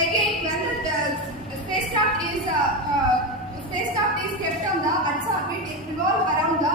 Again, when the spacecraft is kept on the Earth's orbit, it revolves around the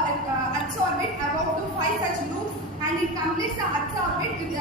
Earth's orbit about to 5 such loops, and it completes the Earth's orbit in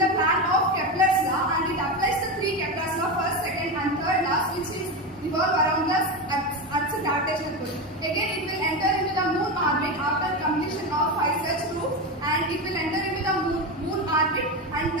the plan of Kepler's law, and it applies the 3 Kepler's law, first, second, and third laws, which is revolve around the Earth's gravitational pull. Again, it will enter into the moon orbit after completion of 5 such loops, and it will enter into the moon orbit, and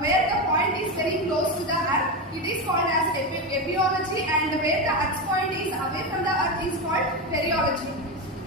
where the point is very close to the Earth, it is called as apiology, and where the Earth's point is away from the Earth is called periology.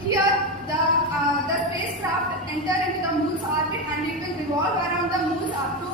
Here, the spacecraft enter into the moon's orbit, and it will revolve around the moon up to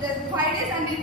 the 5 days, and it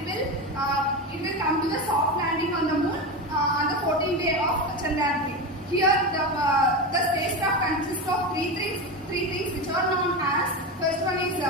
will come to the soft landing on the moon on the 14th day of Chandrayaan-3. Here, the spacecraft consists of three things which are known as, first one is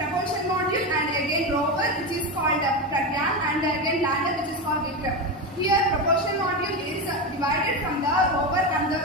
propulsion module, and again rover, which is called Pragyan, and again lander, which is called Vikram. Here, propulsion module is divided from the rover and the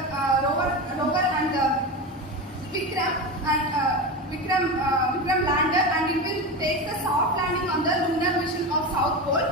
Vikram lander, and it will take the soft landing on the lunar mission of South Pole,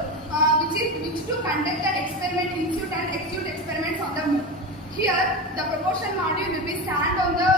which to conduct the experiment, insuit and execute experiments on the moon. Here, the propulsion module will be stand on the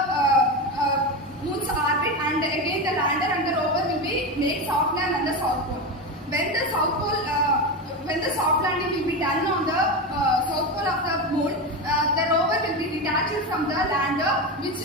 moon's orbit, and again the lander and the rover will be made soft land on the South Pole. When the soft landing will be done on the South Pole of the moon, the rover will be detached from the lander, which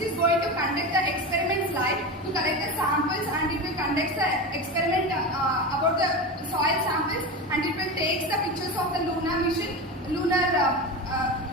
is going to conduct the experiments like to collect the samples, and it will conduct the experiment about the soil samples, and it will take the pictures of the lunar mission, lunar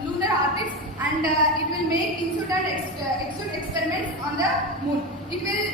orbits, and it will make insuit and execute experiments on the moon. It will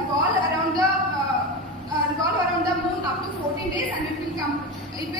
revolve around the moon up to 14 days, and it will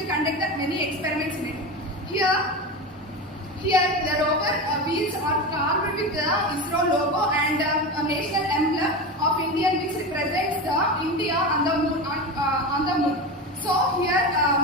conduct many experiments in it. Here the rover wheels are carved with the ISRO logo and a national emblem of India, which represents the India on the moon. So here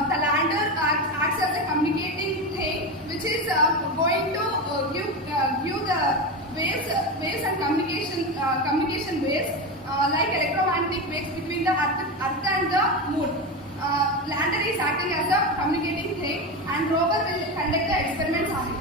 the lander acts as a communicating thing, which is going to give the waves and communication waves like electromagnetic waves between the Earth and the moon. Lander is acting as a communicating thing, and rover will conduct the experiments on it.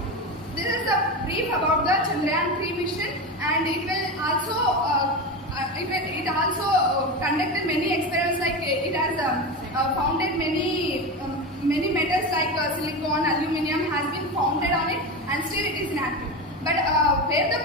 This is a brief about the Chandrayaan-3 mission, and it also conducted many experiments, like it has founded many metals like silicon, aluminium has been founded on it, and still it is inactive. But where the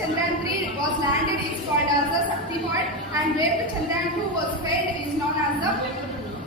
Chandrayaan-3 was landed is called as the Shakti point, and where the Chandrayaan-2 was failed is known as the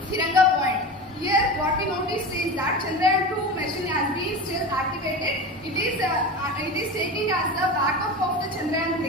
Tiranga point. Here, what we noticed is that Chandrayaan-2 machine has been still activated. It is taking as the backup of the Chandrayaan-3.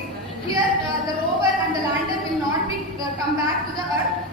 Here, the rover and the lander will not be come back to the Earth.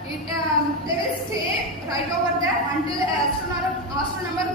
They will stay right over there until astronomers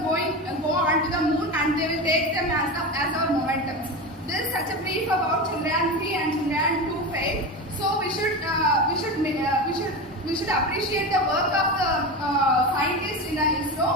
go on to the moon, and they will take them as our momentum. This is such a brief about Chandrayaan-3 and Chandrayaan-2 failed. So we should appreciate the work of the scientists in the ISRO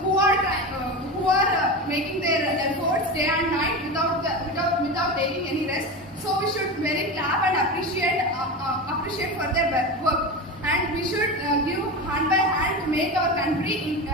who are making their efforts day and night without taking any rest. So we should very clap and appreciate for their work, and we should give hand by hand to make our country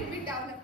to be developed.